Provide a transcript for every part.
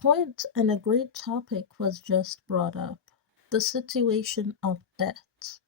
point and a great topic was just brought up: the situation of debt.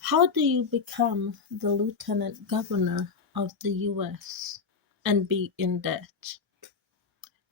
How do you become the lieutenant governor of the US and be in debt?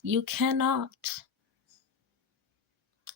You cannot.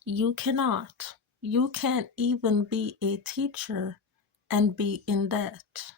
You cannot. You can't even be a teacher and be in debt.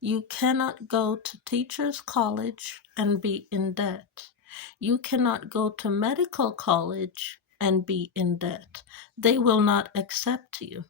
You cannot go to teachers' college and be in debt. You cannot go to medical college and be in debt. They will not accept you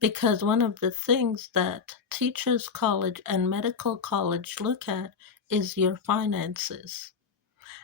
because one of the things that teachers' college and medical college look at is your finances.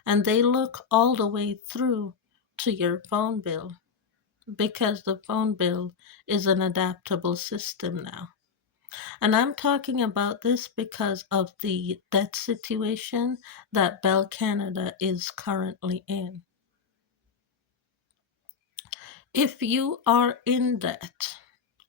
And they look all the way through to your phone bill because the phone bill is an adaptable system now. And I'm talking about this because of the debt situation that Bell Canada is currently in. If you are in debt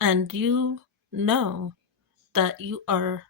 and you know that you are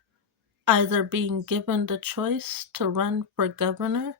either being given the choice to run for governor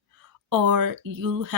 or you've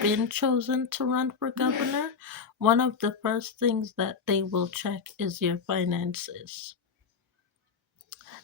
been chosen to run for governor, one of the first things that they will check is your finances.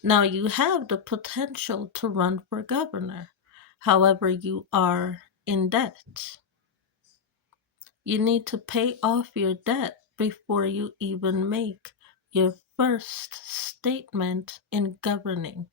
Now, you have the potential to run for governor. However, you are in debt. You need to pay off your debt before you even make your first statement in governing.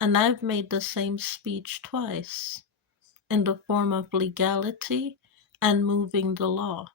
And I've made the same speech twice in the form of legality and moving the law,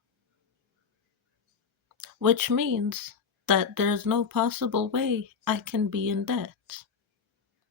which means that there's no possible way I can be in debt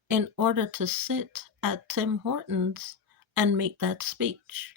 in order to sit at Tim Hortons and make that speech.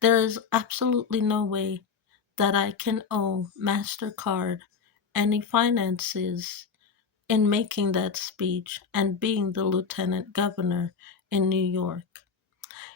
There is absolutely no way that I can owe MasterCard any finances in making that speech and being the lieutenant governor in New York.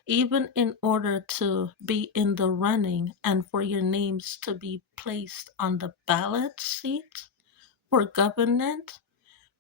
Even in order to be in the running and for your names to be placed on the ballot seat for government,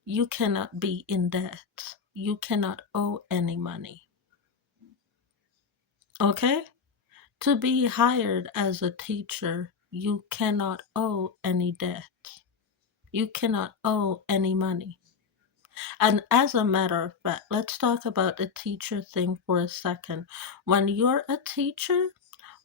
you cannot be in debt. You cannot owe any money. Okay? To be hired as a teacher, you cannot owe any debt. You cannot owe any money. And as a matter of fact, let's talk about the teacher thing for a second. When you're a teacher,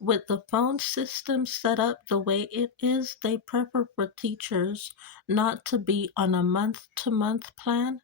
with the phone system set up the way it is, they prefer for teachers not to be on a month to month plan,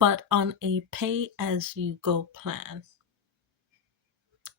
but on a pay as you go plan.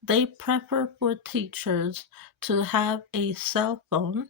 They prefer for teachers to have a cell phone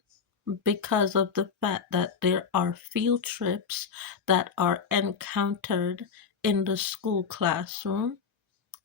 because of the fact that there are field trips that are encountered in the school classroom,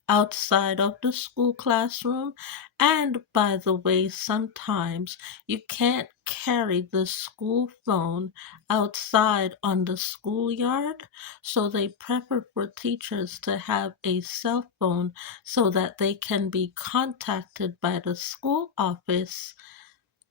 outside of the school classroom. And by the way, sometimes you can't carry the school phone outside on the schoolyard. So they prefer for teachers to have a cell phone so that they can be contacted by the school office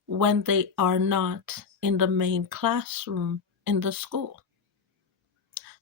when they are not in the main classroom in the school.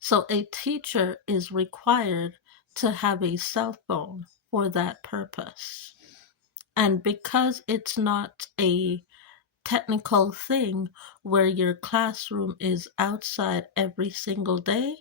So a teacher is required to have a cell phone for that purpose. And because it's not a technical thing where your classroom is outside every single day,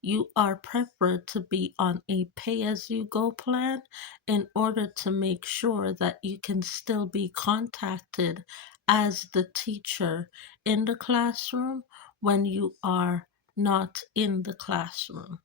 you are preferred to be on a pay as you go plan in order to make sure that you can still be contacted as the teacher in the classroom when you are not in the classroom.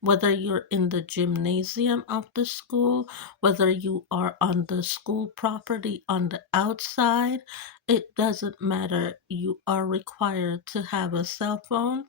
Whether you're in the gymnasium of the school, whether you are on the school property on the outside, it doesn't matter. You are required to have a cell phone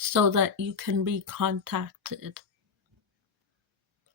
so that you can be contacted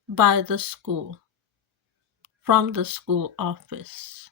by the school from the school office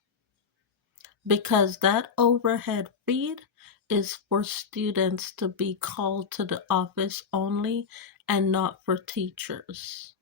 because that overhead feed is for students to be called to the office only and not for teachers.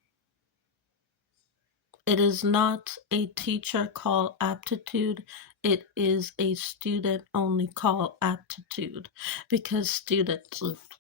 It is not a teacher call aptitude, it is a student only call aptitude because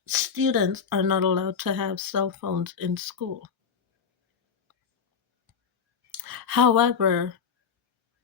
students are not allowed to have cell phones in school. However,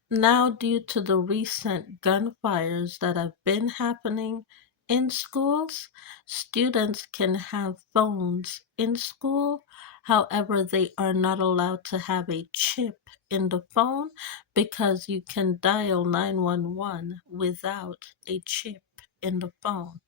now, due to the recent gunfires that have been happening in schools, students can have phones in school. However, they are not allowed to have a chip in the phone because you can dial 911 without a chip in the phone.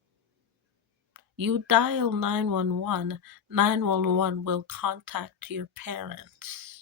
You dial 911, 911 will contact your parents.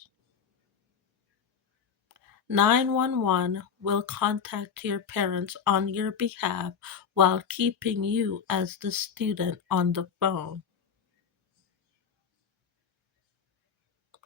911 will contact your parents on your behalf while keeping you as the student on the phone.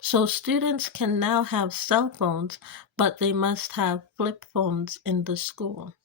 So students can now have cell phones, but they must have flip phones in the school.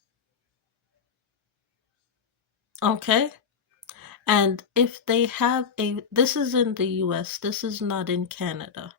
Okay? And if they have this is in the US, this is not in Canada.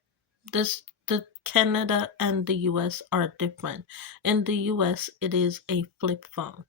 The Canada and the US are different. In the US, it is a flip phone.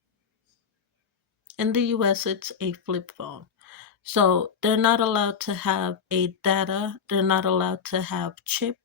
In the US, it's a flip phone. So they're not allowed to have a data, they're not allowed to have chip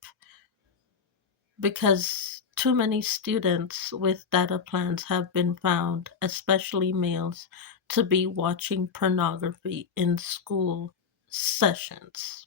because too many students with data plans have been found, especially males, to be watching pornography in school sessions.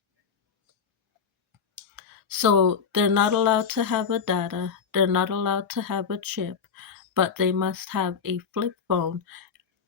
So they're not allowed to have a data, they're not allowed to have a chip, but they must have a flip phone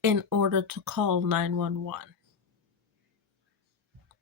in order to call 911.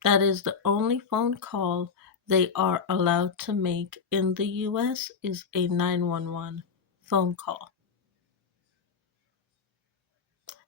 That is the only phone call they are allowed to make in the US is a 911 phone call.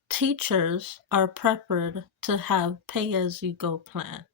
Teachers are preferred to have pay-as-you-go plan,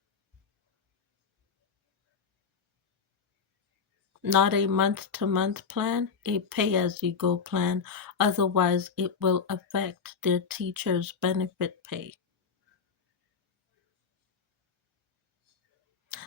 not a month-to-month plan, a pay-as-you-go plan. Otherwise, it will affect their teachers' benefit pay.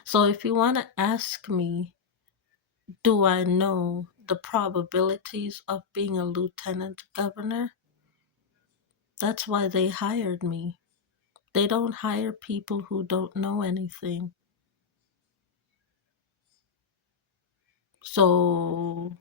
So if you want to ask me, do I know the probabilities of being a lieutenant governor? That's why they hired me. They don't hire people who don't know anything. So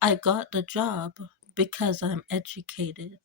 I got the job because I'm educated.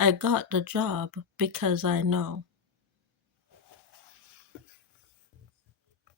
I got the job because I know.